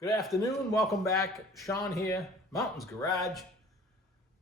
Good afternoon, welcome back. Sean here, Mountains Garage.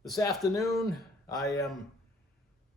This afternoon, I am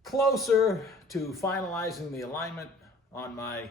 closer to finalizing the alignment on my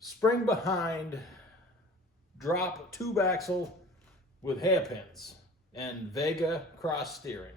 spring behind drop tube axle with hairpins and Vega cross steering.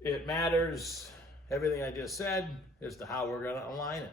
It matters, everything I just said, as to how we're gonna align it.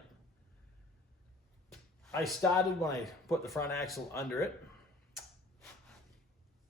I started when I put the front axle under it.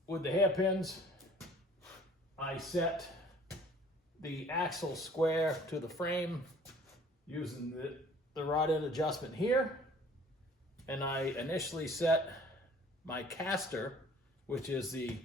With the hairpins, I set the axle square to the frame using the rod end adjustment here. And I initially set my caster, which is the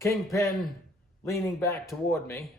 kingpin leaning back toward me,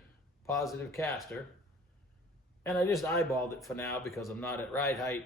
positive caster. And I just eyeballed it for now because I'm not at ride height.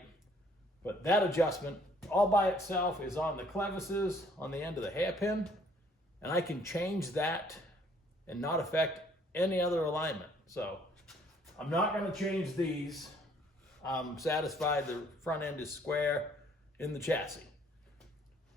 But that adjustment all by itself is on the clevises on the end of the hairpin, and I can change that and not affect any other alignment. So I'm not going to change these. I'm satisfied the front end is square in the chassis.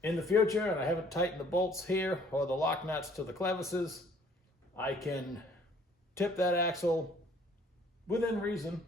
In the future, and I haven't tightened the bolts here or the lock nuts to the clevises, I can tip that axle within reason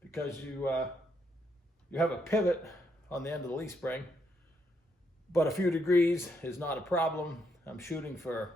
because you have a pivot on the end of the leaf spring, but a few degrees is not a problem. I'm shooting for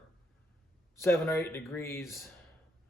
7 or 8 degrees,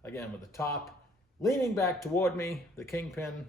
again with the top leaning back toward me, the kingpin,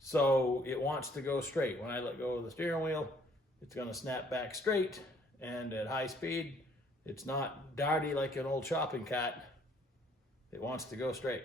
so it wants to go straight. When I let go of the steering wheel, it's going to snap back straight, and at high speed, it's not darty like an old shopping cart. It wants to go straight.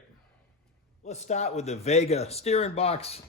Let's start with the Vega steering box.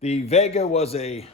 The Vega was a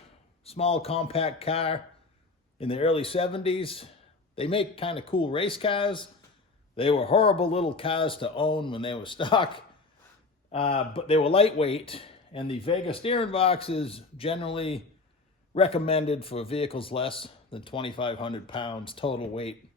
small compact car in the early 70s. They make kind of cool race cars. They were horrible little cars to own when they were stock, but they were lightweight, and the Vega steering box is generally recommended for vehicles less than 2,500 pounds total weight,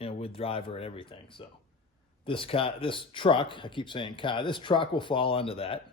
with driver and everything. So this truck, I keep saying car, this truck will fall under that.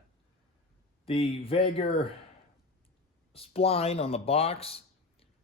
The Vega spline on the box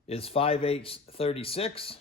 is 5/8 36,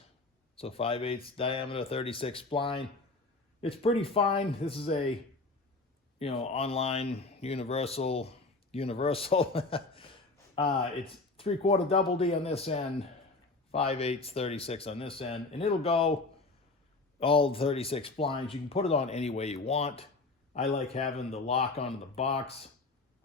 so 5/8 diameter, 36 spline. It's pretty fine. This is a, online universal. It's 3/4 double D on this end, 5/8 36 on this end, and it'll go all 36 splines. You can put it on any way you want. I like having the lock onto the box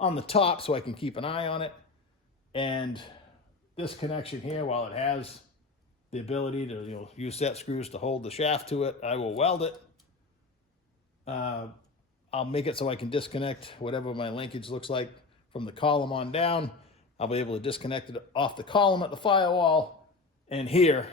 on the top so I can keep an eye on it. And this connection here, while it has the ability to use set screws to hold the shaft to it, I will weld it. I'll make it so I can disconnect whatever my linkage looks like from the column on down. I'll be able to disconnect it off the column at the firewall and here,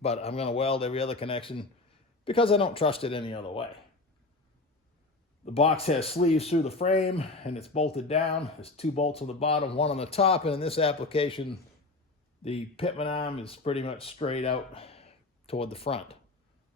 but I'm going to weld every other connection because I don't trust it any other way. The box has sleeves through the frame, and it's bolted down. There's 2 bolts on the bottom, 1 on the top, and in this application, the pitman arm is pretty much straight out toward the front.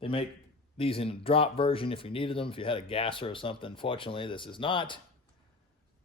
They make these in a drop version if you needed them, if you had a gasser or something. Fortunately, this is not.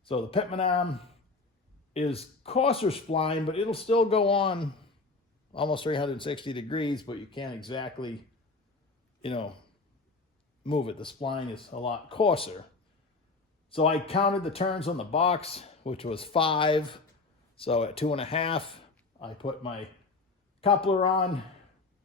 So the pitman arm is coarser spline, but it'll still go on almost 360 degrees, but you can't exactly, move it. The spline is a lot coarser. So I counted the turns on the box, which was 5. So at 2.5, I put my coupler on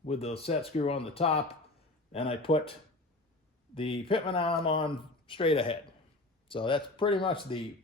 with the set screw on the top, and I put the pitman arm on straight ahead. So that's pretty much the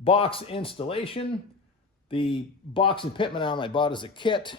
box installation. The box and pitman arm I bought as a kit,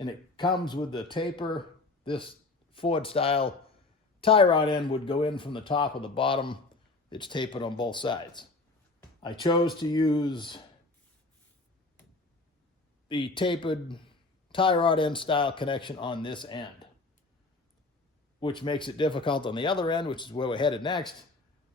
and it comes with the taper. This Ford style tie rod end would go in from the top or the bottom. It's tapered on both sides. I chose to use the tapered tie rod end style connection on this end, which makes it difficult on the other end, which is where we're headed next,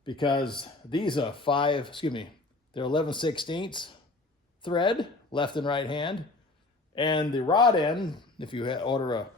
because these are they're 11/16 thread, left and right hand, and the rod end, if you order a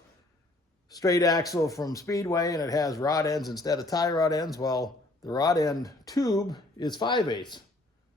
straight axle from Speedway and it has rod ends instead of tie rod ends, well, the rod end tube is 5/8.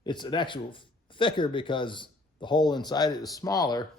It's an actual thicker because the hole inside it is smaller,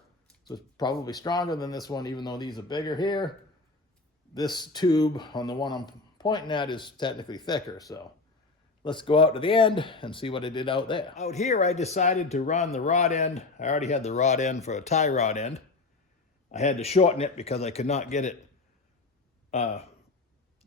So it's probably stronger than this one, even though these are bigger here. This tube on the one I'm pointing at is technically thicker. So let's go out to the end and see what I did out there. Out here, I decided to run the rod end. I already had the rod end for a tie rod end. I had to shorten it because I could not get it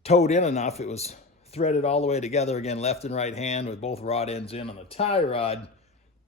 towed in enough. It was threaded all the way together again, left and right hand with both rod ends in. On the tie rod,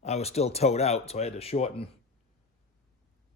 I was still towed out, so I had to shorten.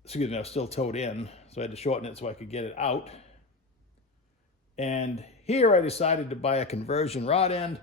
Excuse me, I was still towed in, so I had to shorten it so I could get it out. And here I decided to buy a conversion rod end,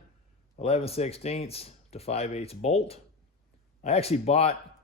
11/16 to 5/8 bolt. I actually bought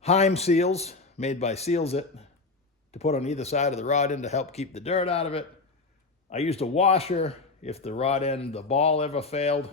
Heim seals made by Seals It to put on either side of the rod end to help keep the dirt out of it. I used a washer if the rod end, the ball ever failed.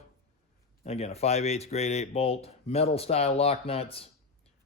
Again, a 5/8 grade 8 bolt, metal style lock nuts.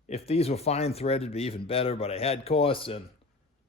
If these were fine thread, it'd be even better, but I had course and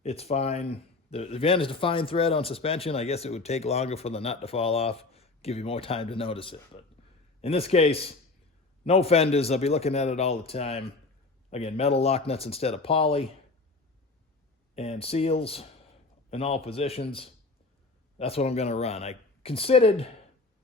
it's fine. The advantage to fine thread on suspension, I guess it would take longer for the nut to fall off, give you more time to notice it. But in this case, no fenders. I'll be looking at it all the time. Again, metal lock nuts instead of poly, and seals in all positions. That's what I'm going to run. I considered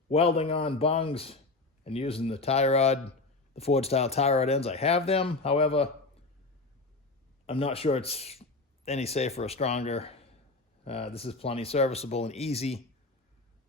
welding on bungs and using the tie rod, the Ford style tie rod ends. I have them. However, I'm not sure it's any safer or stronger. This is plenty serviceable and easy.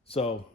So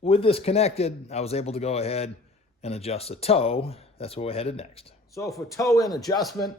with this connected, I was able to go ahead and adjust the toe. That's where we're headed next. So for toe in adjustment,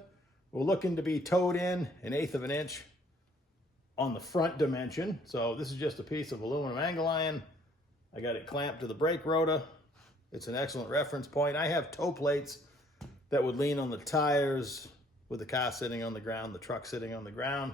we're looking to be towed in 1/8 of an inch on the front dimension. So this is just a piece of aluminum angle iron. I got it clamped to the brake rotor. It's an excellent reference point. I have toe plates that would lean on the tires with the car sitting on the ground, the truck sitting on the ground.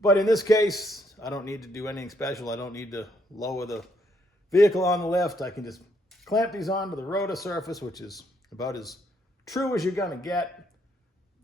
But in this case, I don't need to do anything special. I don't need to lower the vehicle on the lift. I can just clamp these onto the rotor surface, which is about as true as you're gonna get.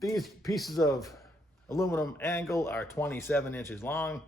These pieces of aluminum angle are 27 inches long.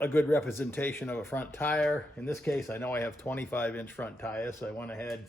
A good representation of a front tire. In this case, I know I have 25-inch front tires, so I went ahead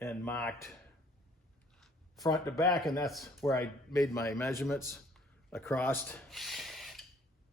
and marked front to back, and that's where I made my measurements across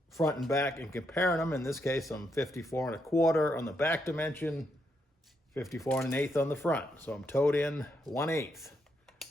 front and back and comparing them. In this case, I'm 54 1/4 on the back dimension, 54 1/8 on the front. So I'm towed in 1/8.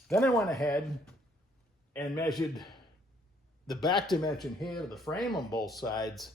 Then I went ahead and measured the back dimension here to the frame on both sides.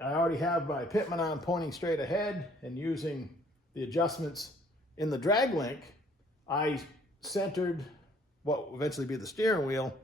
I already have my pitman arm pointing straight ahead, and using the adjustments in the drag link, I centered what will eventually be the steering wheel.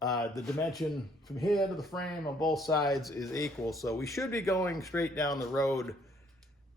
The dimension from here to the frame on both sides is equal, so we should be going straight down the road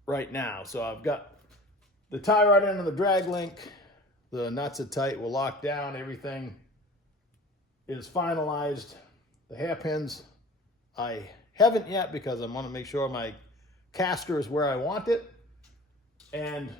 right now. So I've got the tie rod end of the drag link. The nuts are tight, we're locked down, everything is finalized. The hairpins, I haven't yet because I want to make sure my caster is where I want it. And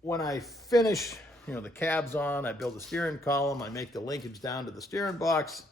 when I finish, the cab's on, I build the steering column, I make the linkage down to the steering box.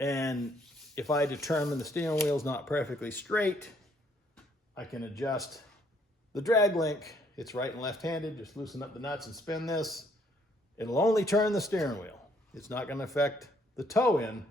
And if I determine the steering wheel's not perfectly straight, I can adjust the drag link. It's right and left-handed. Just loosen up the nuts and spin this. It'll only turn the steering wheel. It's not going to affect the toe in.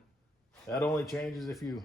That only changes if you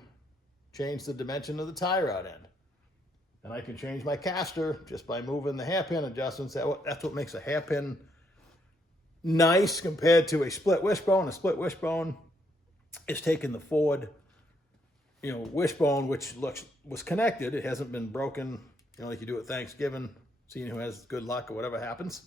change the dimension of the tie rod end. And I can change my caster just by moving the hairpin adjustments. That's what makes a hairpin nice compared to a split wishbone. A split wishbone is taking the Ford, wishbone, which was connected. It hasn't been broken, like you do at Thanksgiving, seeing who has good luck or whatever happens.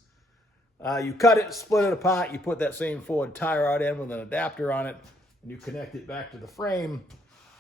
You cut it, split it apart, you put that same Ford tie rod in with an adapter on it, and you connect it back to the frame.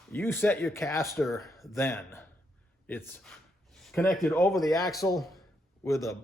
You set your caster then. It's connected over the axle with a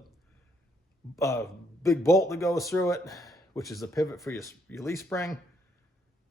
big bolt that goes through it, which is a pivot for your leaf spring.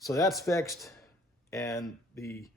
So that's fixed, and the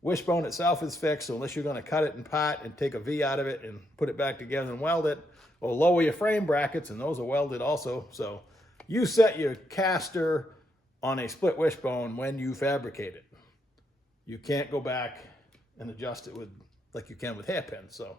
wishbone itself is fixed. So unless you're going to cut it in part and take a V out of it and put it back together and weld it, or lower your frame brackets, and those are welded also. So you set your caster on a split wishbone when you fabricate it. You can't go back and adjust it like you can with hairpins. So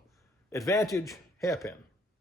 advantage, hairpin.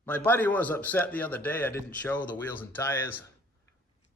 My buddy was upset the other day I didn't show the wheels and tires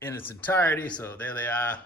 in its entirety, so there they are.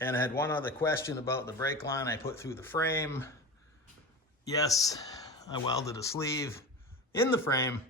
And I had one other question about the brake line I put through the frame. Yes, I welded a sleeve in the frame,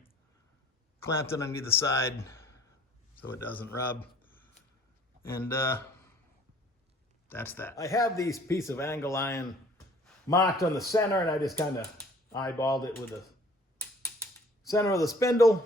clamped it on either side so it doesn't rub. And that's that. I have these pieces of angle iron marked on the center, and I just kind of eyeballed it with the center of the spindle,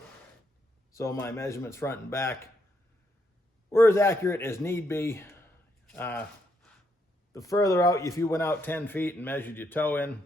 so my measurements front and back were as accurate as need be. The further out, if you went out 10 feet and measured your toe in,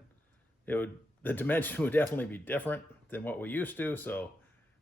the dimension would definitely be different than what we used to. So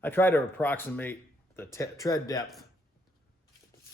I try to approximate the tread depth,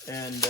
and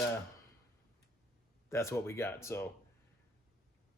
that's what we got. So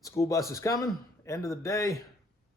school bus is coming, end of the day.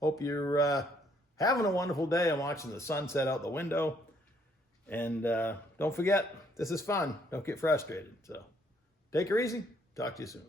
Hope you're having a wonderful day. I'm watching the sunset out the window. And don't forget, this is fun. Don't get frustrated. So take her easy. Talk to you soon.